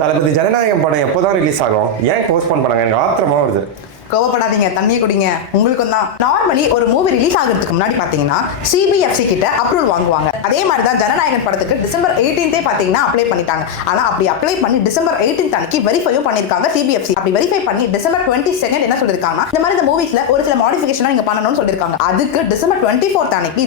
தளபதி ஜனநாயகம் படம் எப்போதான் ரிலீஸ் ஆகும்? ஏன் போஸ்ட்போன் பண்ணாங்க? எனக்கு ஆத்திரமா வருது. கோவப்படாதீங்க, தண்ணியை குடிங்க. உங்களுக்கும் தான். நார்மலி ஒரு மூவி ரிலீஸ் ஆகிறதுக்கு முன்னாடி பாத்தீங்கன்னா சிபிஎஃப்சி கிட்ட அப்ரூவல் வாங்குவாங்க. அதே மாதிரி தான் ஜனநாயகன் படத்துக்கு டிசம்பர் 18 பாத்தீங்கன்னா அப்ளை பண்ணிட்டாங்க. ஆனா அப்படி அப்ளை பண்ணி டிசம்பர் 18 அன்னைக்கு வெரிஃபையும் பண்ணிருக்காங்க சிபிஎஃப்சி. அப்படி வெரிஃபை பண்ணி டிசம்பர் 22 என்ன சொல்லிருக்காங்கன்னா, இந்த மாதிரி இந்த மூவிஸ்ல ஒரு சில மாடிஃபிகேஷன் நீங்க பண்ணணும்னு சொல்லிருக்காங்க. அதுக்கு டிசம்பர் 24 அன்னைக்கு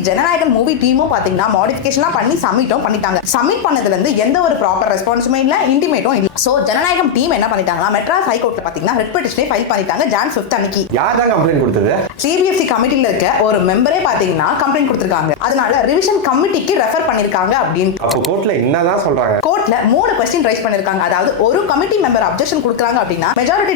ஜனநாயகன் மூவி டீமும் பாத்தீங்கன்னா மாடிஃபிகேஷன் பண்ணி சப்மிட்டும் பண்ணிட்டாங்க. சப்மிட் பண்ணதுல இருந்து எந்த ஒரு ப்ராப்பர் ரெஸ்பான்ஸுமே இல்ல, இன்டிமேட்டும் இல்ல. சோ ஜனநாயகம் டீம் என்ன பண்ணிட்டாங்கன்னா, மெட்ராஸ் ஹைகோர்ட்ல பாத்தீங்கன்னா ரெட் பெட்டிஷனை ஃபைல் பண்ணிட்டாங்க. ஜான் 5 அன்னைக்கு. யார் தான் கம்ப்ளைண்ட் கொடுத்தது? சிபிஎஃப்சி கமிட்டில இருக்க ஒரு மெம்பரே பாத்தீங்கன்னா கம்ப்ளைண்ட் கொடுத்திருக்காங்க. அதனால ரிவிஷன் கமிட்டிக்கு ரெஃபர் பண்ணிருக்காங்க அப்படின்னு. அப்ப கோர்ட்ல என்னதான் சொல்றாங்க? கோர்ட்ல 3 क्वेश्चन ரைஸ் பண்ணிருக்காங்க. அதாவது ஒரு கமிட்டி மெம்பர் அப்ஜெக்ஷன் கொடுக்கறாங்க அப்படினா மெஜாரிட்டி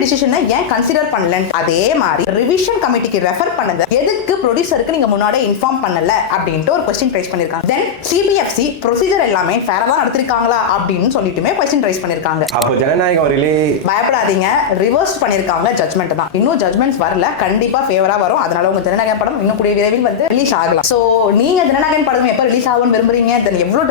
டிசிஷனை ஏன் கன்சிடர் பண்ணல? அதே மாதிரி ரிவிஷன் கமிட்டிக்கு ரெஃபர் பண்ணது எதுக்கு ப்ரொடியூசருக்கு நீங்க முன்னாடியே இன்ஃபார்ம் பண்ணல அப்படினு ஒரு क्वेश्चन ரைஸ் பண்ணிருக்காங்க. தென் சிபிஎஃப்சி ப்ரொசீஜர் எல்லாமே ஃபேரா தான் நடத்திருக்காங்களா அப்படினு சொல்லிட்டுமே क्वेश्चन ரைஸ் பண்ணிருக்காங்க. அப்ப ஜனநாயகம் பயப்படாதீங்க, ரிவர்ஸ் பண்ணிருக்காங்க ஜட்ஜ்மென்ட் தான். இன்னும் ஜட்ஜ்மென்ட்ஸ் வரல, கண்டிப்பா ஃபேவரா வரும். அதனால உங்க ஜனநாயகம் படம் இன்னும் கூடிய விரைவில் வந்து ரிலீஸ் ஆகலாம். சோ நீங்க ஜனநாயகம் படம் எப்ப ரிலீஸ் ஆகும்னு விரும்புறீங்க? தென் எவ்வளவு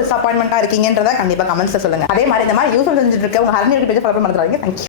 டிசப்பாயின்மெண்டா இருக்கீங்கன்றத கண்டிப்பா கமெண்ட்ஸ்ல சொல்லுங்க. அதே மாதிரி இந்த மாதிரி யூஸ்ஃபுல் செஞ்சுட்டு இருக்க உங்க ஹர்னியோட பேஜ் ஃபாலோ பண்ணி மறந்துடாதீங்க. தேங்க்யூ.